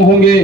होंगे।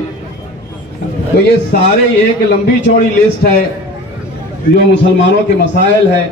तो ये सारे एक लंबी चौड़ी लिस्ट है जो मुसलमानों के मसाइल है,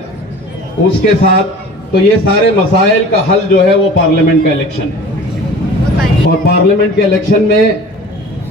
उसके साथ तो ये सारे मसाइल का हल जो है वो पार्लियामेंट का इलेक्शन है। और पार्लियामेंट के इलेक्शन में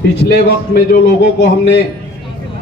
पिछले वक्त में जो लोगों को हमने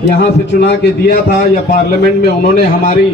यहाँ से चुना के दिया था या पार्लियामेंट में उन्होंने हमारी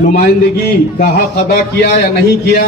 नुमाइंदगी का हक अदा किया या नहीं किया,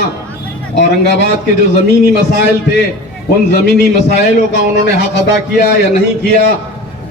औरंगाबाद के जो ज़मीनी मसाइल थे उन ज़मीनी मसाइलों का उन्होंने हक अदा किया या नहीं किया,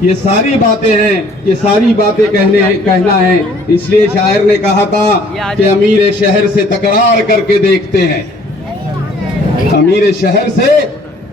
ये सारी बातें हैं, ये सारी बातें कहना है। इसलिए शायर ने कहा था कि अमीर शहर से तकरार करके देखते हैं, अमीर शहर से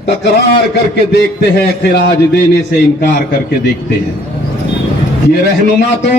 तकरार करके देखते हैं, खिराज देने से इनकार करके देखते हैं। ये रहनुमा तो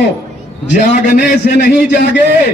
जागने से नहीं जागे,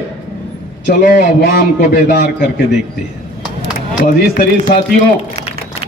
चलो अवाम को बेदार करके देखते हैं। तो अजीज तरीन साथियों,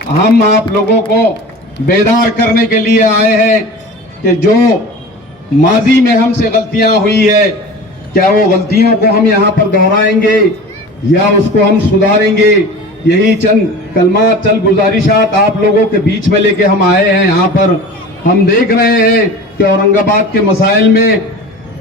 हम आप लोगों को बेदार करने के लिए आए हैं कि जो माजी में हमसे गलतियां हुई है, क्या वो गलतियों को हम यहाँ पर दोहराएंगे या उसको हम सुधारेंगे। यही चंद कलमात, चंद गुजारिशात आप लोगों के बीच में लेके हम आए हैं। यहाँ पर हम देख रहे हैं कि औरंगाबाद के मसाइल में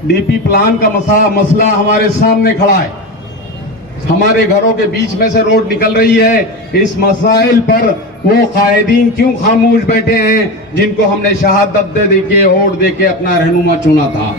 डीपी प्लान का मसला हमारे सामने खड़ा है, हमारे घरों के बीच में से रोड निकल रही है। इस मसाइल पर वो कायदीन क्यों खामोश बैठे हैं जिनको हमने शहादत दे के वोट दे के अपना रहनुमा चुना था।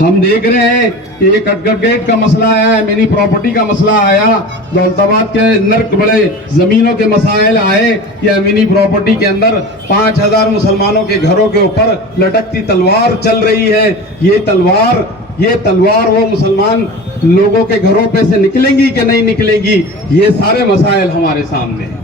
हम देख रहे हैं कि एक कटगट का मसला आया, मिनी प्रॉपर्टी का मसला आया, दौलताबाद के अंदर बड़े जमीनों के मसाइल आए, या मिनी प्रॉपर्टी के अंदर 5000 मुसलमानों के घरों के ऊपर लटकती तलवार चल रही है। ये तलवार वो मुसलमान लोगों के घरों पे से निकलेंगी कि नहीं निकलेंगी, ये सारे मसाइल हमारे सामने हैं।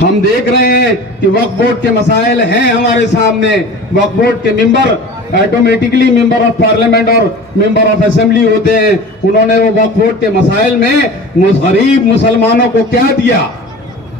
हम देख रहे हैं कि वक्फ बोर्ड के मसाइल हैं हमारे सामने। वक्फ बोर्ड के member automatically member of parliament और मेंबर ऑफ असेंबली होते हैं। उन्होंने वो वक्फ बोर्ड के मसाइल में गरीब मुसलमानों को क्या दिया,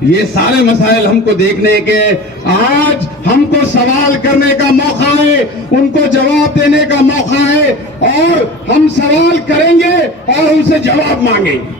ये सारे मसाइल हमको देखने के, आज हमको सवाल करने का मौका है, उनको जवाब देने का मौका है, और हम सवाल करेंगे और उनसे जवाब मांगेंगे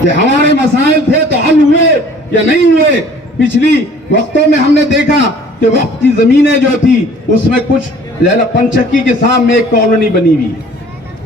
कि हमारे मसाइल थे तो हल हुए या नहीं हुए। पिछली वक्तों में हमने देखा कि वक्त की जमीनें जो थी उसमें कुछ पंचक्की के सामने एक कॉलोनी बनी हुई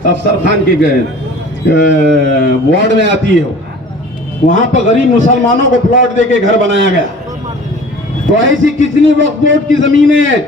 अफसर खान के वार्ड में आती है, वहां पर गरीब मुसलमानों को प्लॉट देके घर बनाया गया। तो ऐसी कितनी वक्फ बोर्ड की जमीनें हैं,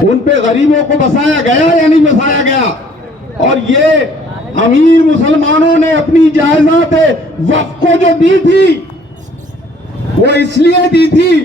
उन पे गरीबों को बसाया गया या नहीं बसाया गया। और ये अमीर मुसलमानों ने अपनी जायदाद वक्फ को जो दी थी वो इसलिए दी थी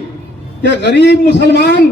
कि गरीब मुसलमान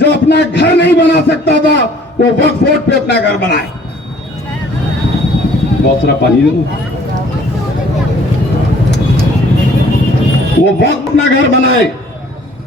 जो अपना घर नहीं बना सकता था वो वक्फ बोर्ड पे अपना घर बनाए। बहुत सारा पानी दे दो, वो वक्त अपना घर बनाए।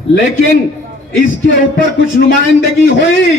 लेकिन इसके ऊपर कुछ नुमाइंदगी हुई,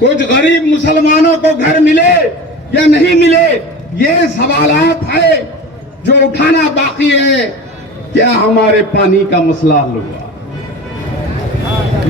कुछ गरीब मुसलमानों को घर मिले या नहीं मिले, ये सवालात है जो उठाना बाकी है। क्या हमारे पानी का मसला हल हुआ?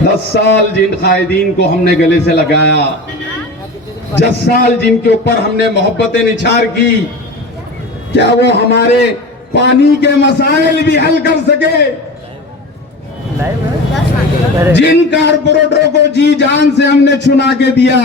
10 साल जिन कायदीन को हमने गले से लगाया, 10 साल जिनके ऊपर हमने मोहब्बतें निछार की, क्या वो हमारे पानी के मसाइल भी हल कर सके? जिन कारपोरेटरों को जी जान से हमने चुना के दिया,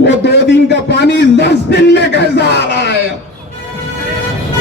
वो 2 दिन का पानी 10 दिन में कैसा आ रहा है?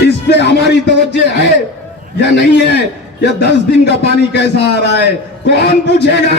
इस पे हमारी तवज्जो है या नहीं है? या 10 दिन का पानी कैसा आ रहा है? कौन पूछेगा?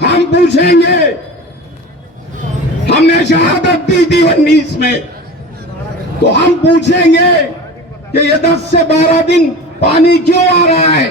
हम पूछेंगे। हमने शहादत दी थी 19 में, तो हम पूछेंगे कि ये 10 से 12 दिन पानी क्यों आ रहा है?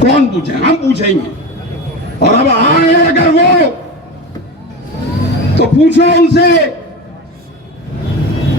कौन पूछे? हम पूछेंगे। और अब आए अगर वो, तो पूछो उनसे,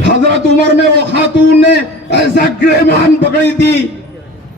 हजरत उमर में वो खातून ने ऐसा गिरबान पकड़ी थी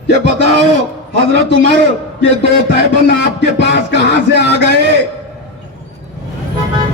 कि बताओ हजरत उमर, ये 2 तहबंद आपके पास कहां से आ गए?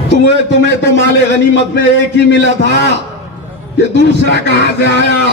तुम्हें तो माले गनीमत में एक ही मिला था, ये दूसरा कहां से आया?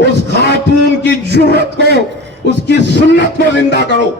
उस खातून की जुर्रत को, उसकी सुन्नत को जिंदा करो।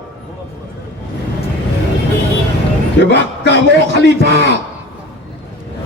कि वक्त का वो खलीफा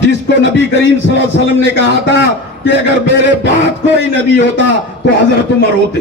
जिसको नबी करीम सल्लल्लाहु अलैहि वसल्लम ने कहा था कि अगर मेरे बाद कोई नबी होता तो हजरत उमर होते।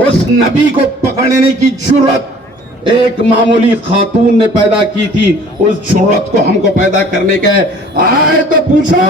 उस नबी को पकड़ने की जुर्रत एक मामूली खातून ने पैदा की थी। उस जुर्रत को हमको पैदा करने का है। आए तो पूछो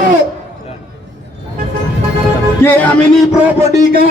ये अमीनी प्रॉपर्टी का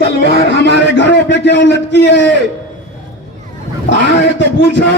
तलवार हमारे घरों पे क्यों लटकी है? आए तो पूछो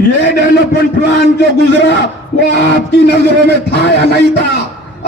ये डेवलपमेंट प्लान जो गुजरा वो आपकी नजरों में था या नहीं था?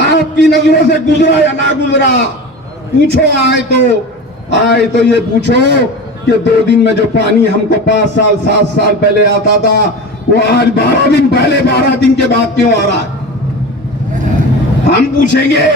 आपकी नजरों से गुजरा या ना गुजरा? पूछो। आए तो ये पूछो कि 2 दिन में जो पानी हमको 5 साल 7 साल पहले आता था वो आज 12 दिन पहले 12 दिन के बाद क्यों आ रहा है? हम पूछेंगे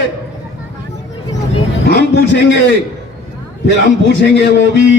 फिर हम पूछेंगे वो भी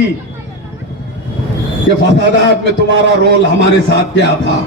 कि फसादात में तुम्हारा रोल हमारे साथ क्या था?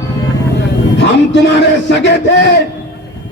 हम तुम्हारे सगे थे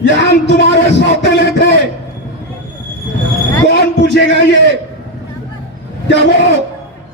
या हम तुम्हारे सौतेले थे? कौन पूछेगा ये? क्या वो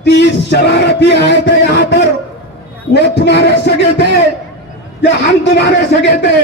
30 शरारती आए थे यहां पर वो तुम्हारे सगे थे या हम तुम्हारे सगे थे?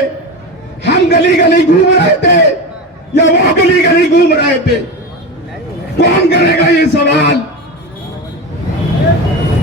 हम गली गली घूम रहे थे या वो गली गली घूम रहे थे? कौन करेगा ये सवाल?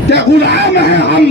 क्या गुलाम है हम?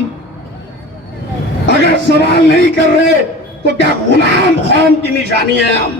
अगर सवाल नहीं कर रहे तो क्या गुलाम कौम की निशानी है हम?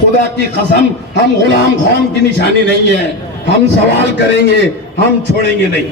खुदा की कसम हम गुलाम कौम की निशानी नहीं है। हम सवाल करेंगे, हम छोड़ेंगे नहीं।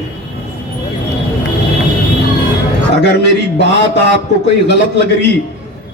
अगर मेरी बात आपको कोई गलत लग रही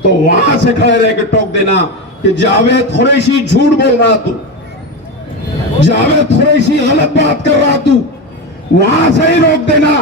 तो वहां से खड़े रह के टोक देना कि जावेद कुरैशी झूठ बोल रहा तू, जावेद कुरैशी गलत बात कर रहा तू, वहां से ही रोक देना।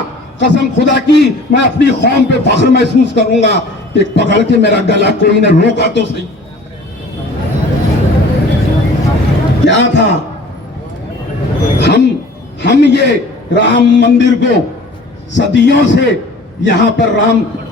कसम खुदा की मैं अपनी कौम पे फख्र महसूस करूंगा कि पकड़ के मेरा गला कोई ने रोका तो सही। क्या था? हम ये राम मंदिर को सदियों से यहां पर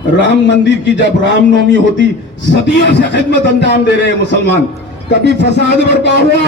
राम मंदिर की जब रामनवमी होती सदियों से खिदमत अंजाम दे रहे हैं मुसलमान। कभी फसाद बर्पा हुआ,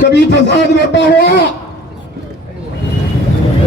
कभी फसाद बर्पा हुआ?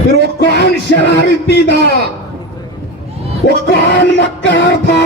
फिर वो कौन शरारती था? वो कौन मक्कार था?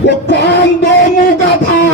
वो कौन दो मुंह का था?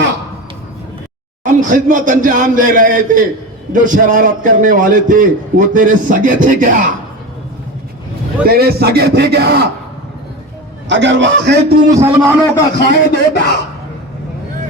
हम खिदमत अंजाम दे रहे थे। जो शरारत करने वाले थे वो तेरे सगे थे क्या? तेरे सगे थे क्या? अगर वाकई तू मुसलमानों का खायद होता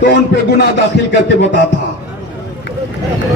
तो उन पे गुनाह दाखिल करके बताता।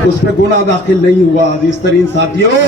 उस पे गुनाह दाखिल नहीं हुआ। अजीज तरीन साथियों,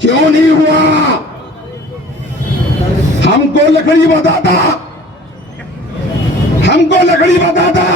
क्यों नहीं हुआ? हमको लकड़ी बताता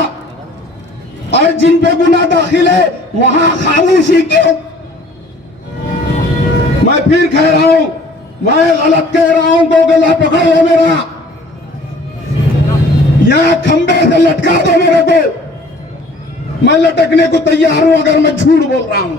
और जिन पे गुनाह दाखिल है वहां खामोशी क्यों? मैं फिर कह रहा हूं, मैं गलत कह रहा हूं तो गला पकड़ो मेरा, यहां खंबे से लटका दो मेरे को, मैं लटकने को तैयार हूं अगर मैं झूठ बोल रहा हूं।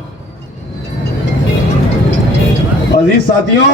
अजीज साथियों,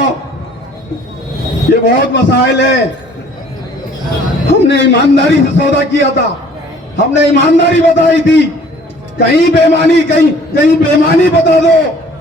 ये बहुत मसाइल है। हमने ईमानदारी से सौदा किया था, हमने ईमानदारी बताई थी। कहीं बेईमानी बता दो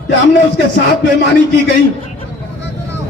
कि हमने उसके साथ बेईमानी की कहीं,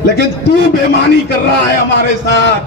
लेकिन तू बेईमानी कर रहा है हमारे साथ।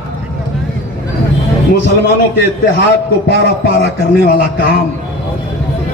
मुसलमानों के इत्तेहाद को पारा पारा करने वाला काम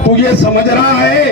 तू ये समझ रहा है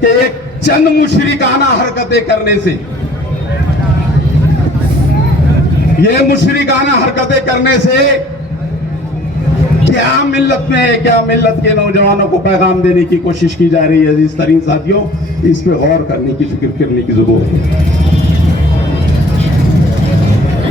कि एक चंद मुशरिकाना हरकतें करने से, ये मुशरिकाना हरकतें करने से क्या मिल्लत में, क्या मिल्लत के नौजवानों को पैगाम देने की कोशिश की जा रही है? अजीज तरीन साथियों, इस पे गौर करने की, फिक्र करने की जरूरत है।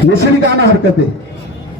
मुशरिकाना हरकतें,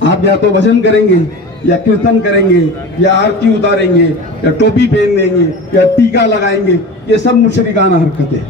आप या तो भजन करेंगे या कीर्तन करेंगे या आरती उतारेंगे या टोपी पहन लेंगे या टीका लगाएंगे, ये सब मुशरिकाना हरकतें।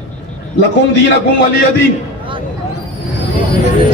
लकुम दीनकुम वलिय दीन,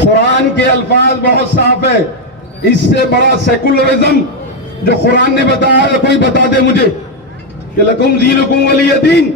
कुरान के अल्फाज बहुत साफ है। इससे बड़ा सेकुलरिज्म जो कुरान ने बताया, कोई बता दे मुझे कि लकुम दीनकुम वलिय दीन,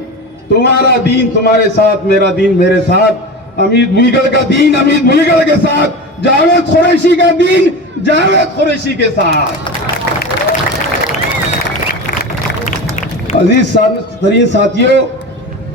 तुम्हारा दीन तुम्हारे साथ, मेरा दीन मेरे साथ। अमीर मुइगल का दीन अमीर मुइगल के साथ, जावेद कुरैशी का दीन जावेद कुरैशी के साथ। अजीज तरीन साथियों,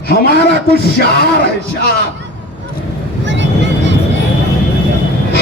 हमारा कुछ शार है, शार,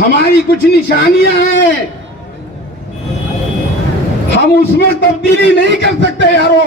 हमारी कुछ निशानियां हैं, हम उसमें तब्दीली नहीं कर सकते यारो।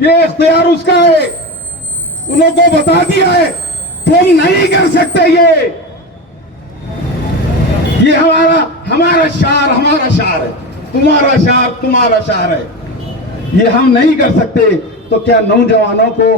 ये इख्तियार उसका है, उन लोगों को बता दिया है तुम नहीं कर सकते ये हमारा शार है, तुम्हारा शार है, ये हम नहीं कर सकते। तो क्या नौजवानों को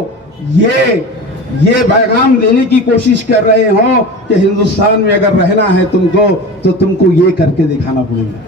ये पैगाम देने की कोशिश कर रहे हो कि हिंदुस्तान में अगर रहना है तुमको तो तुमको ये करके दिखाना पड़ेगा,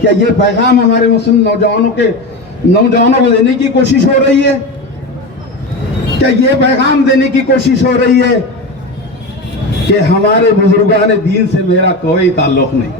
क्या ये पैगाम हमारे मुस्लिम नौजवानों को देने की कोशिश हो रही है? क्या ये पैगाम देने की कोशिश हो रही है कि हमारे बुजुर्गान दीन से मेरा कोई ताल्लुक नहीं,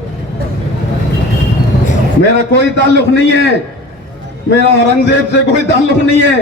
मेरा औरंगजेब से कोई ताल्लुक नहीं है,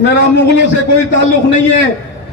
मेरा मुगलों से कोई ताल्लुक नहीं है,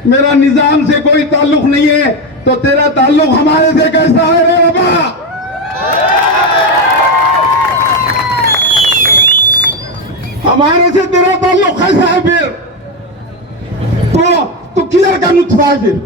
मेरा निजाम से कोई ताल्लुक नहीं है, तो तेरा ताल्लुक हमारे से कैसा है रे बाबा? हमारे से तेरा ताल्लुक कैसा है फिर? तो किधर का नुत्फा है फिर?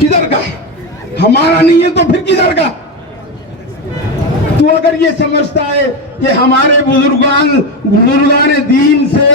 किधर का? हमारा नहीं है तो फिर किधर का? तू अगर ये समझता है कि हमारे बुजुर्गान दीन से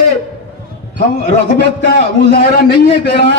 हम रग़बत का मुजाहरा नहीं है तेरा,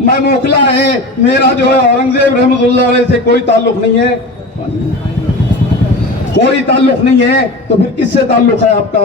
मैं मोकला है, मेरा जो है औरंगजेब रहमतुल्लाह अलैह से कोई ताल्लुक नहीं है, तो फिर किससे ताल्लुक है आपका?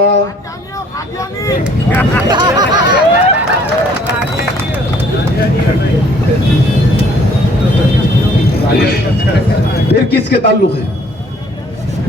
फिर किसके ताल्लुक है?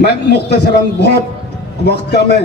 मैं मुख्तसरन, बहुत वक्त का, मैं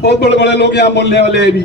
बहुत बड़े लोग यहाँ बोलने वाले हैं भी।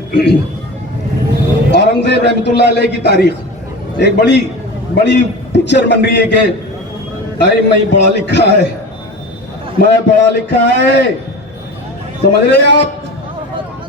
औरंगजेब रहमतुल्लाह अलैह की तारीख एक बड़ी पिक्चर बन रही है कि अरे मैं पढ़ा लिखा है, समझ रहे आप?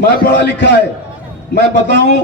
मैं पढ़ा लिखा है। मैं बताऊं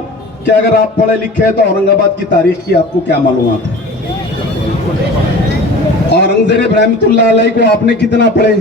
कि अगर आप पढ़े लिखे हैं तो औरंगाबाद की तारीख की आपको क्या मालूमात है? औरंगजेब रहमतुल्लाह अलैह को आपने कितना पढ़े?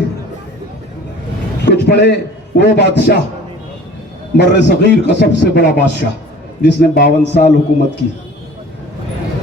कुछ पढ़े? वो बादशाह, मर्रे सगीर का सबसे बड़ा बादशाह जिसने 52 साल हुकूमत की,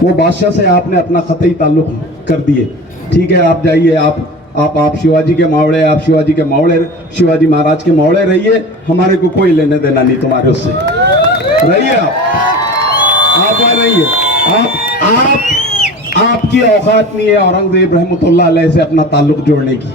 वो बादशाह से आपने अपना कतई ताल्लुक कर दिए। ठीक है, आप जाइए, आप शिवाजी के मावड़े, शिवाजी महाराज के मावड़े रहिए, हमारे को कोई लेने देना नहीं तुम्हारे उससे। रहिए आप रहिए, आपकी औकात नहीं है औरंगजेब रहमतुल्लाह अलैह से अपना ताल्लुक जोड़ने की,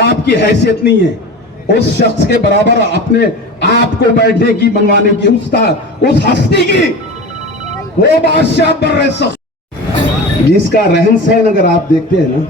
आपकी हैसियत नहीं है उस शख्स के बराबर अपने आप को बैठने की, बनवाने की, उस हस्ती की, वो बादशाह बर्रे जिसका रहन सहन अगर आप देखते हैं ना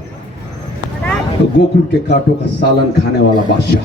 तो गोकुल के कांटों का सालन खाने वाला बादशाह,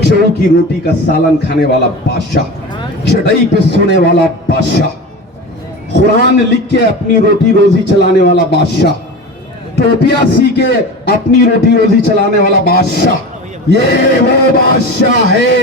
जौ की रोटी का सालन खाने वाला बादशाह, चटाई पे सोने वाला बादशाह, कुरान लिख के अपनी रोटी रोजी चलाने वाला बादशाह, टोपियां सी के अपनी रोटी रोजी चलाने वाला बादशाह, ये वो बादशाह है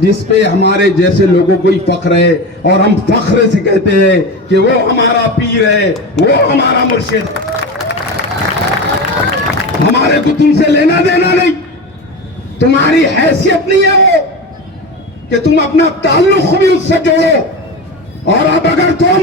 जिस पे हमारे जैसे लोगों को ही फख्र है, और हम फख्र से कहते हैं कि वो हमारा पीर है, वो हमारा मुर्शिद है। हमारे को तुमसे लेना देना नहीं, तुम्हारी हैसियत नहीं है वो कि तुम अपना ताल्लुक भी उससे जोड़ो। और अब अगर तुम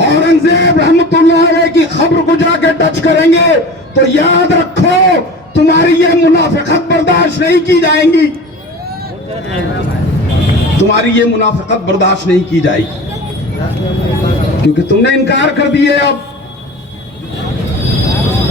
औरंगजेब रहमतुल्लाह अलैह की खबर को जाके टच करेंगे तो याद रखो तुम्हारी ये मुनाफिकत बर्दाश्त नहीं की जाएगी, तुम्हारी ये मुनाफिकत बर्दाश्त नहीं की जाएगी, क्योंकि तुमने इनकार कर दिए। अब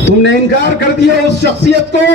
तुमने इनकार कर दिया उस शख्सियत को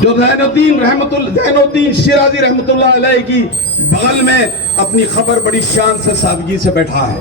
जो ज़ैनुद्दीन शिराजी रहमतुल्लाह अलैह की बगल में अपनी खबर बड़ी शान से सादगी से बैठा है,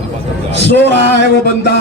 सो रहा है वो बंदा,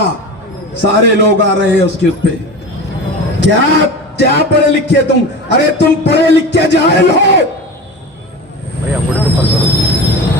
सारे लोग आ रहे हैं उसके उस पे। क्या पढ़े लिखे तुम? अरे तुम पढ़े लिखे जाहिल हो,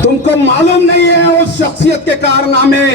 तुमको मालूम नहीं है उस शख्सियत के कारनामे।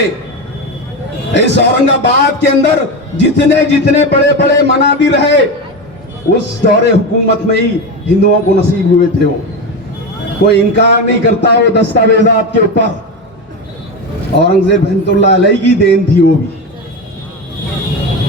इस औरंगाबाद के अंदर जितने बड़े मनादिर है उस दौरे हुकूमत में ही हिंदुओं को नसीब हुए थे। वो कोई इनकार नहीं करता, वो दस्तावेजात के ऊपर औरंगजेब रहमतुल्लाह अलैह की देन थी वो भी।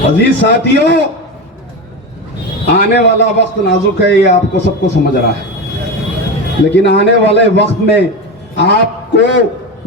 अजीज साथियों, आने वाला वक्त नाजुक है, ये आपको सबको समझ रहा है, लेकिन आने वाले वक्त में आपको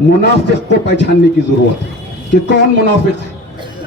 मुनाफिक को पहचानने की जरूरत है कि कौन मुनाफिक है।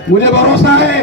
मुझे भरोसा है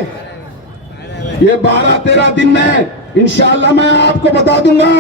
ये 12-13 दिन में इंशाअल्लाह मैं आपको बता दूंगा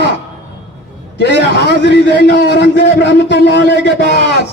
कि ये हाजिरी देगा औरंगजेब रहमतुल्लाह अलैह के पास,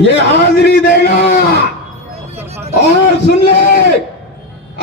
ये हाजिरी देगा। और सुन ले,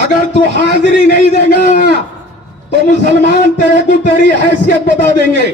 अगर तू हाजिरी नहीं देगा तो मुसलमान तेरे को तेरी हैसियत बता देंगे।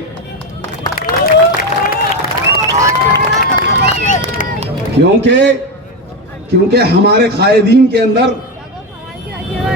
क्योंकि हमारे कायदीन के अंदर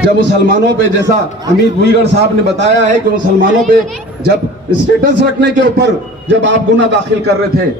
जब मुसलमानों पे, जैसा अमित भुईगढ़ साहब ने बताया है कि मुसलमानों पे जब स्टेटस रखने के ऊपर जब आप गुना दाखिल कर रहे थे,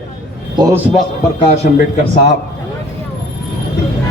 तो उस वक्त प्रकाश अंबेडकर साहब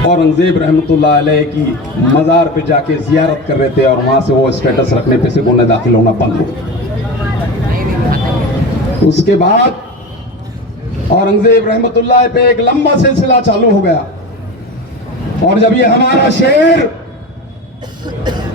औरंगजेब रहमतुल्लाह अलैह की मज़ार पे जाके जियारत कर रहे थे और वहां से वो स्टेटस रखने पे से गुना दाखिल होना बंद हो। उसके बाद औरंगजेब रहमतुल्लाह पे एक लंबा सिलसिला चालू हो गया, और जब ये हमारा शेर,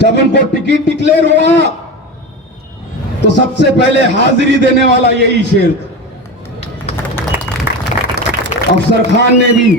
जब उनको टिकट डिक्लेयर हुआ तो सबसे पहले हाजिरी देने वाला यही शेर था। अफसर खान ने भी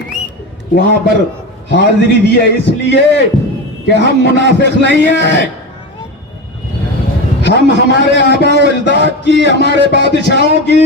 वहां पर हाजिरी दी है, इसलिए कि हम मुनाफिक नहीं है, हम हमारे आबा और अजदाद की, हमारे बादशाहों की,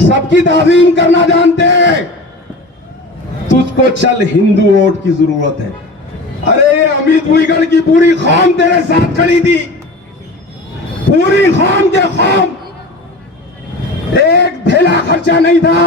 सबकी ताज़ीम करना जानते हैं। तुझको चल हिंदू वोट की जरूरत है। अरे अमित भुईगढ़ की पूरी कौम तेरे साथ खड़ी थी, पूरी कौम के कौम, एक ढेला खर्चा नहीं था।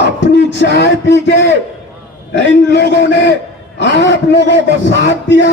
अपनी चाय पी के इन लोगों ने आप लोगों को साथ दिया,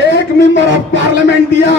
एक मेंबर ऑफ पार्लियामेंट दिया,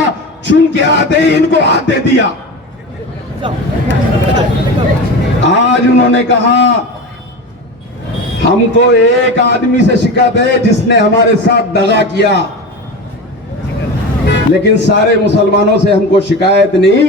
चुन के आते ही इनको हाथ दे दिया। आज उन्होंने कहा हमको एक आदमी से शिकायत है जिसने हमारे साथ दगा किया, लेकिन सारे मुसलमानों से हमको शिकायत नहीं।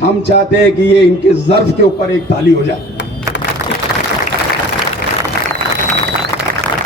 हम चाहते हैं कि ये इनके ज़र्फ के ऊपर एक ताली हो जाए।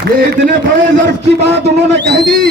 ये इतने बड़े ज़र्फ की बात उन्होंने कह दी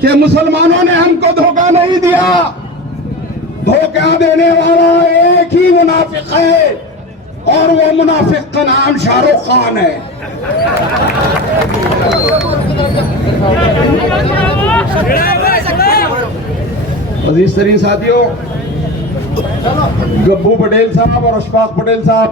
कि मुसलमानों ने हमको धोखा नहीं दिया। धोखा देने वाला एक ही मुनाफिक है, और वो मुनाफिक का नाम शाहरुख खान है। अजीज तरीन साथियों, गब्बू पटेल साहब और अशफाक पटेल साहब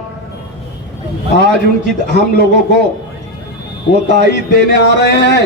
आज उनकी, हम लोगों को वो ताईद देने आ रहे हैं।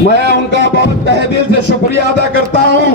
मैं उनका बहुत तहे दिल से शुक्रिया अदा करता हूं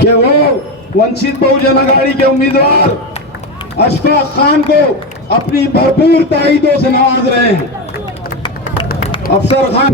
कि वो वंचित बहुजन अघाड़ी के उम्मीदवार अशफाक खान को अपनी भरपूर ताईदों से नवाज रहे हैं। अफसर खान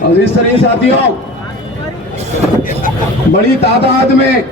अजीज तरीन साथियों, बड़ी तादाद में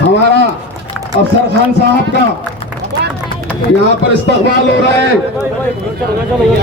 हमारा अफसर खान साहब का यहाँ पर इस्तकबाल हो रहा है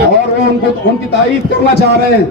और वो उनकी तारीफ करना चाह रहे हैं।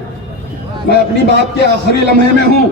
मैं अपनी बात के आखिरी लम्हे में हूँ,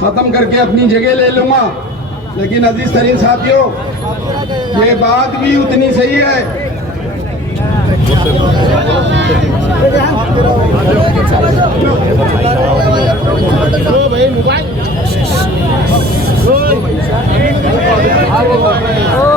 ख़त्म करके अपनी जगह ले लूँगा। लेकिन अजीज तरीन साथियों, ये बात भी उतनी सही है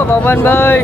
पवन भाई।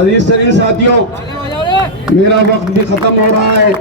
अजीज तरीन साथियों, मेरा वक्त भी खत्म हो रहा है।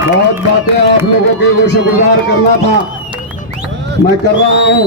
बहुत बातें आप लोगों के शुक्रगुजार करना था, मैं कर रहा हूं।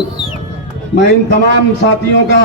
मैं इन तमाम साथियों का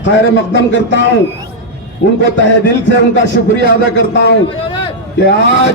खैर मकदम करता हूं, उनको तहे दिल से उनका शुक्रिया अदा करता हूं कि आज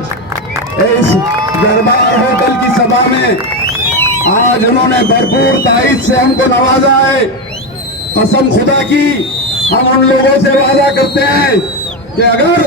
इस दरबार होटल की सभा में आज उन्होंने भरपूर ताईद से हमको नवाजा है। कसम खुदा की हम उन लोगों से वादा करते हैं कि अगर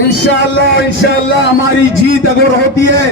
इंशाअल्लाह हमारी जीत अगर होती है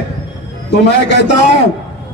तो मैं कहता हूं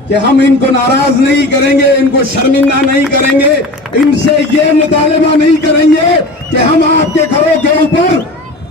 कि हम इनको नाराज नहीं करेंगे, इनको शर्मिंदा नहीं करेंगे, इनसे ये मुतालबा नहीं करेंगे कि हम आपके घरों के ऊपर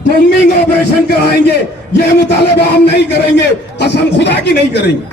बॉम्बिंग ऑपरेशन कराएंगे। ये मुतालबा हम नहीं करेंगे, कसम खुदा की नहीं करेंगे।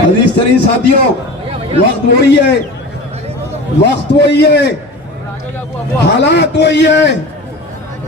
अजीज तरीन साथियों, वक्त वही है हालात वही है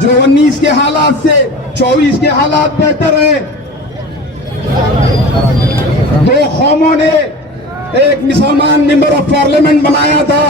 जो 19 के हालात से 24 के हालात बेहतर है। दो कौमों ने एक मुसलमान मेंबर ऑफ पार्लियामेंट बनाया था।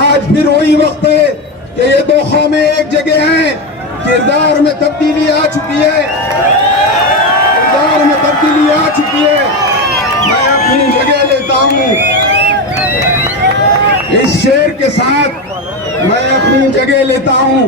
आज फिर वही वक्त है कि ये दो कौमें एक जगह हैं। किरदार में तब्दीली आ चुकी है, किरदार में तब्दीली आ चुकी है। मैं अपनी जगह लेता हूं इस शेर के साथ, मैं अपनी जगह लेता हूं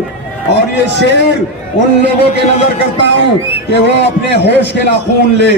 और ये शेर उन लोगों के नजर करता हूं कि वो अपने होश के नाखून ले।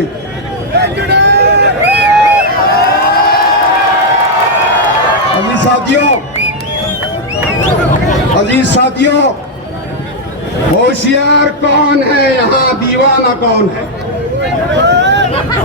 अजीज साथियों, होशियार कौन है यहाँ, दीवाना कौन है?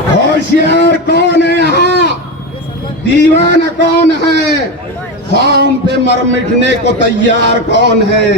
होशियार कौन है यहाँ, दीवाना कौन है? ख़ौम पे मर मिटने को तैयार कौन है?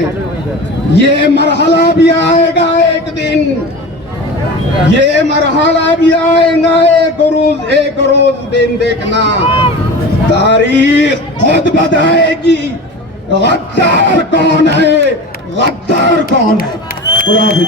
ये मरहला भी आएगा एक दिन, ये मरहला भी आएगा एक रोज दिन देखना, तारीख खुद बताएगी गद्दार कौन है, गद्दार कौन है। खुदा हाफिज।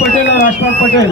पटेल और राजपाल पटेल।